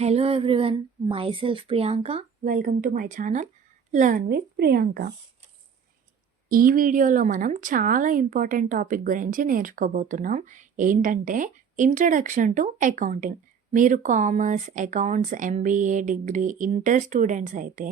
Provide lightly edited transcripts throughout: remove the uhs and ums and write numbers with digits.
Hello everyone, myself Priyanka. Welcome to my channel Learn with Priyanka. ఈ వీడియోలో మనం చాలా ఇంపార్టెంట్ టాపిక్ గురించి నేర్చుకోబోతున్నాం. ఏంటంటే ఇంట్రడక్షన్ టు అకౌంటింగ్. మీరు commerce, accounts, MBA, degree, inter students అయితే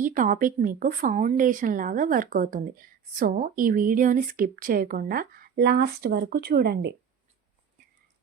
ఈ టాపిక్ మీకు ఫౌండేషన్ లాగా వర్క్ అవుతుంది. సో ఈ వీడియోని స్కిప్ చేయకుండా లాస్ట్ వరకు చూడండి.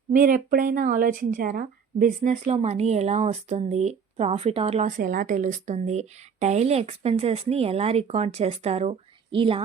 మీరు ఎప్పుడైనా ఆలోచించారా, బిజినెస్లో మనీ ఎలా వస్తుంది, ప్రాఫిట్ ఆర్ లాస్ ఎలా తెలుస్తుంది, డైలీ ఎక్స్పెన్సెస్ని ఎలా రికార్డ్ చేస్తారు, ఇలా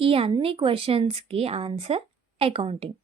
ఈ అన్ని క్వశ్చన్స్కి answer accounting.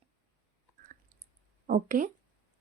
Okay,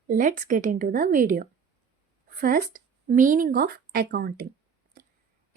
let's get in to the video. First, meaning of accounting.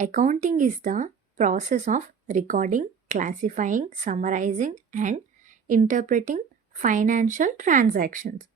Accounting is the process of recording, classifying, summarising and interpreting financial transactions.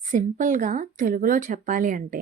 సింపుల్గా తెలుగులో చెప్పాలి అంటే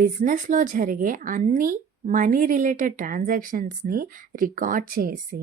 బిజినెస్లో జరిగే అన్ని మనీ రిలేటెడ్ ట్రాన్సాక్షన్స్ని రికార్డ్ చేసి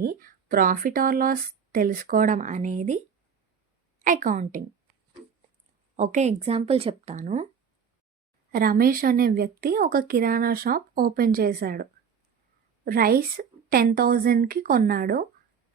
ప్రాఫిట్ ఆర్ లాస్ తెలుసుకోవడం అనేది అకౌంటింగ్. ఒక ఎగ్జాంపుల్ చెప్తాను. రమేష్ అనే వ్యక్తి ఒక కిరాణా షాప్ ఓపెన్ చేశాడు. రైస్ 10,000కి కొన్నాడు.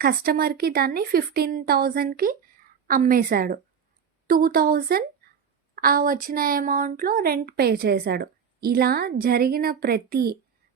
కస్టమర్కి దాన్ని 15,000కి అమ్మేశాడు. 2,000 ఆ వచ్చిన అమౌంట్లో రెంట్ పే చేశాడు. ఇలా జరిగిన ప్రతి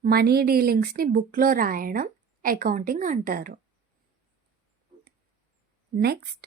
మనీ డీలింగ్స్ని బుక్లో రాయడం అకౌంటింగ్ అంటారు. Next,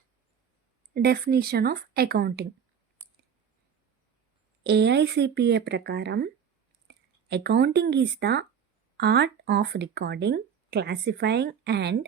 definition of accounting. AICPA ప్రకారం accounting is the art of recording, classifying and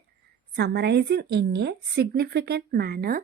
summarizing in a significant manner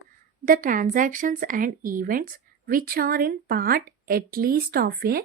the transactions and events which are in part at least of a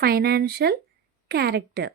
financial character.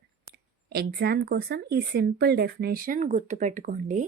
Exam కోసం ఈ simple definition గుర్తుపెట్టుకోండి.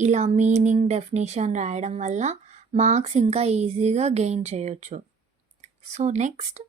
ఇలా meaning, definition రాయడం వల్ల marks ఇంకా ఈజీగా gain చేయొచ్చు. So next,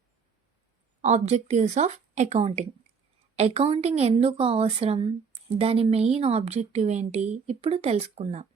objectives of accounting. Accounting ఎందుకు అవసరం, దాని మెయిన్ ఆబ్జెక్టివ్ ఏంటి, ఇప్పుడు తెలుసుకుందాం.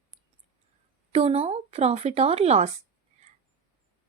To know profit or loss.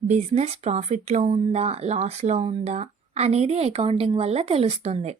Business ప్రాఫిట్లో ఉందా, లాస్లో ఉందా అనేది అకౌంటింగ్ వల్ల తెలుస్తుంది.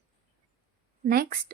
Next,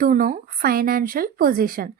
to know financial position.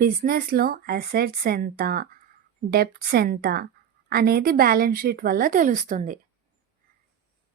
బిజినెస్లో అసెట్స్ ఎంత, డెప్ట్స్ ఎంత అనేది బ్యాలెన్స్ షీట్ వల్ల తెలుస్తుంది.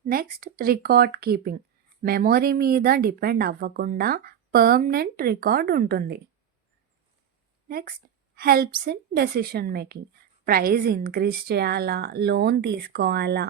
Next, record keeping. మెమొరీ మీద డిపెండ్ అవ్వకుండా పర్మనెంట్ రికార్డ్ ఉంటుంది. Next, helps in decision making. Price increase చేయాలా, లోన్ తీసుకోవాలా,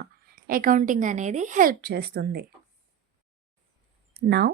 అకౌంటింగ్ అనేది హెల్ప్ చేస్తుంది. Now,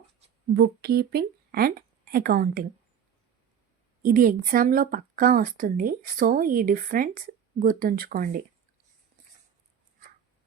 book keeping and accounting. ఇది ఎగ్జామ్లో పక్కా వస్తుంది. సో ఈ డిఫరెన్స్ గుర్తుంచుకోండి.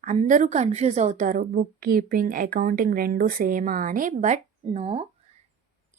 అందరూ కన్ఫ్యూజ్ అవుతారు, బుక్ కీపింగ్, అకౌంటింగ్ రెండు సేమా అని. బట్ నో,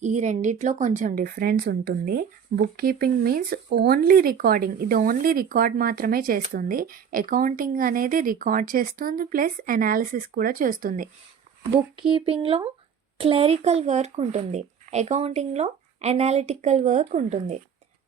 ఈ రెండిట్లో కొంచెం డిఫరెన్స్ ఉంటుంది. Book keeping means only recording, ఇది ఓన్లీ రికార్డ్ మాత్రమే చేస్తుంది. అకౌంటింగ్ అనేది రికార్డ్ చేస్తుంది ప్లస్ అనాలిసిస్ కూడా చేస్తుంది. బుక్ కీపింగ్లో క్లరికల్ వర్క్ ఉంటుంది, అకౌంటింగ్లో అనాలిటికల్ వర్క్ ఉంటుంది.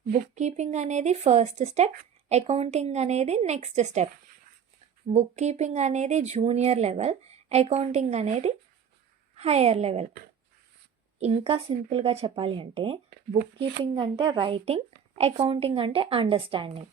బుక్ కీపింగ్ అనేది ఫస్ట్ స్టెప్, అకౌంటింగ్ అనేది నెక్స్ట్ స్టెప్. బుక్ కీపింగ్ అనేది జూనియర్ లెవెల్, అకౌంటింగ్ అనేది హయ్యర్ లెవెల్. ఇంకా సింపుల్గా చెప్పాలి అంటే బుక్ కీపింగ్ అంటే రైటింగ్, అకౌంటింగ్ అంటే అండర్స్టాండింగ్.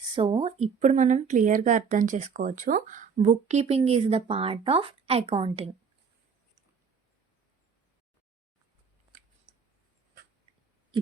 సో ఇప్పుడు మనం క్లియర్గా అర్థం చేసుకోవచ్చు, bookkeeping is the part of accounting.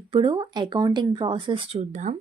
ఇప్పుడు అకౌంటింగ్ ప్రాసెస్ చూద్దాం.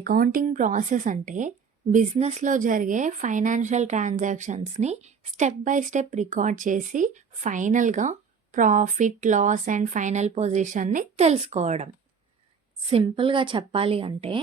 అకౌంటింగ్ ప్రాసెస్ అంటే బిజినెస్లో జరిగే ఫైనాన్షియల్ ట్రాన్సాక్షన్స్ని స్టెప్ బై స్టెప్ రికార్డ్ చేసి ఫైనల్గా ప్రాఫిట్, లాస్ అండ్ ఫైనల్ పొజిషన్ని తెలుసుకోవడం. సింపుల్గా చెప్పాలి అంటే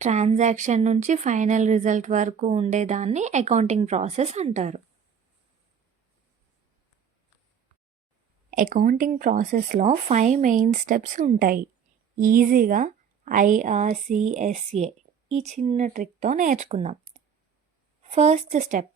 ట్రాన్సాక్షన్ నుంచి ఫైనల్ రిజల్ట్ వరకు ఉండేదాన్ని అకౌంటింగ్ ప్రాసెస్ అంటారు. అకౌంటింగ్ ప్రాసెస్లో 5 మెయిన్ స్టెప్స్ ఉంటాయి. ఈజీగా IRCSA ఈ చిన్న ట్రిక్తో నేర్చుకుందాం. First step,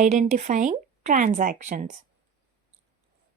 identifying transactions.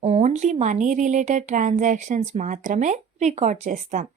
Only money related transactions మాత్రమే రికార్డ్ చేస్తాం.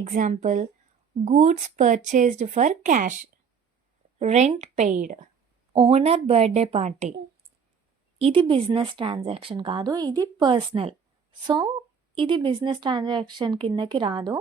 Example, goods purchased for cash, rent paid. Owner birthday party, ఇది బిజినెస్ ట్రాన్సాక్షన్ కాదు, ఇది పర్సనల్. సో ఇది బిజినెస్ ట్రాన్సాక్షన్ కిందకి రాదు.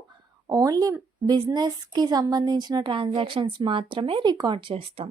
ఓన్లీ బిజినెస్కి సంబంధించిన ట్రాన్సాక్షన్స్ మాత్రమే రికార్డ్ చేస్తాం.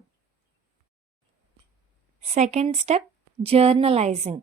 Second step, journalising.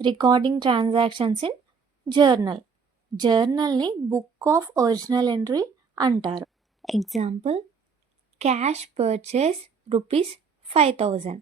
Recording transactions in journal. జర్నల్ని బుక్ ఆఫ్ ఒరిజినల్ ఎంట్రీ అంటారు. Example, cash purchase ₹5,000.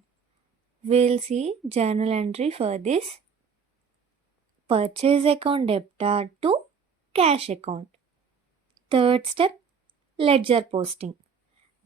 We'll see journal entry for this. Purchase account debtor to cash account. Third step, ledger posting.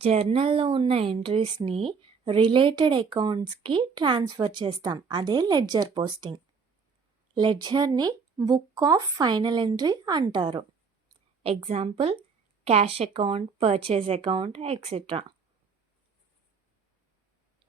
జర్నల్లో ఉన్న ఎంట్రీస్ని related అకౌంట్స్కి transfer చేస్తాం, అదే ledger posting. లెడ్జర్ని book of final entry అంటారు. Example, cash account, purchase account, etcetera.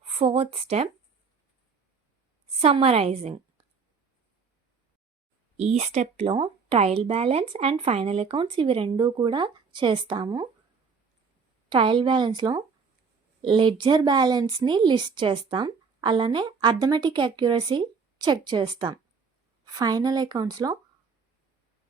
Fourth step, summarising. ఈ స్టెప్లో trial balance and final accounts ఇవి రెండూ కూడా చేస్తాము. ట్రయల్ బ్యాలెన్స్లో లెడ్జర్ బ్యాలెన్స్ని లిస్ట్ చేస్తాం, అలానే అర్థమెటిక్ అక్యురసీ చెక్ చేస్తాం. ఫైనల్ అకౌంట్స్లో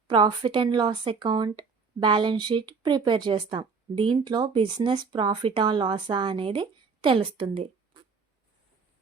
profit and loss account, balance sheet prepare చేస్తాం. దీంట్లో బిజినెస్ ప్రాఫిటా లాసా అనేది తెలుస్తుంది.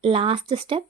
Last step,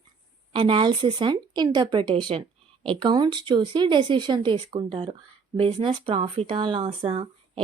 analysis and interpretation. Accounts చూసి డెసిషన్ తీసుకుంటారు. బిజినెస్ ప్రాఫిటా లాసా,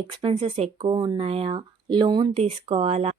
ఎక్స్పెన్సెస్ ఎక్కువ ఉన్నాయా, లోన్ తీసుకోవాలా.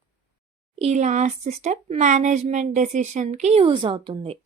ఈ లాస్ట్ స్టెప్ మేనేజ్మెంట్ డెసిషన్కి యూజ్ అవుతుంది.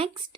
Next,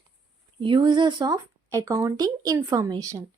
users of accounting information.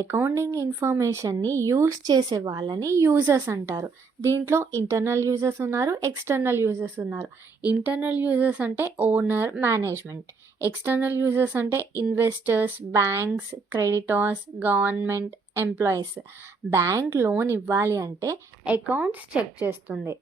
Accounting ఇన్ఫర్మేషన్ని యూజ్ చేసే వాళ్ళని యూజర్స్ అంటారు. దీంట్లో ఇంటర్నల్ యూజర్స్ ఉన్నారు, ఎక్స్టర్నల్ యూజర్స్ ఉన్నారు. ఇంటర్నల్ యూజర్స్ అంటే ఓనర్, మేనేజ్మెంట్. ఎక్స్టర్నల్ యూజర్స్ అంటే investors, banks, creditors, government, employees. Bank loan ఇవ్వాలి అంటే అకౌంట్స్ చెక్ చేస్తుంది.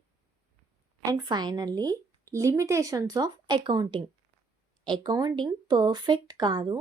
And finally, limitations of accounting. Accounting perfect కాదు,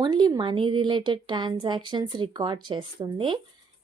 only money related transactions record చేస్తుంది.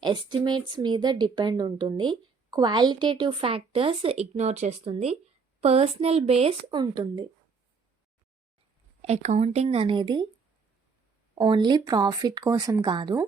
Estimates మీద డిపెండ్ ఉంటుంది. క్వాలిటేటివ్ ఫ్యాక్టర్స్ ఇగ్నోర్ చేస్తుంది. పర్సనల్ బేస్ ఉంటుంది. అకౌంటింగ్ అనేది ఓన్లీ ప్రాఫిట్ కోసం కాదు,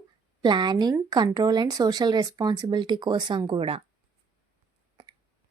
planning, control and social responsibility కోసం కూడా.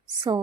సో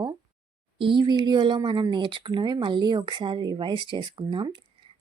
ఈ వీడియోలో మనం నేర్చుకున్నవి మళ్ళీ ఒకసారి రివైజ్ చేసుకుందాం.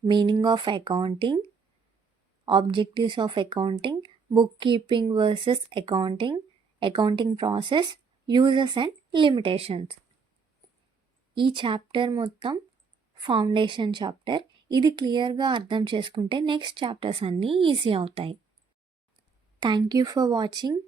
Meaning of accounting, objectives of accounting, book keeping versus accounting, accounting process, users and limitations. ఈ చాప్టర్ మొత్తం ఫౌండేషన్ చాప్టర్. ఇది క్లియర్గా అర్థం చేసుకుంటే నెక్స్ట్ చాప్టర్స్ అన్నీ ఈజీ అవుతాయి. Thank you for watching.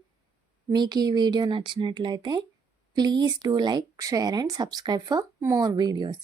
మీకు ఈ వీడియో నచ్చినట్లయితే please do like, share and subscribe for more videos.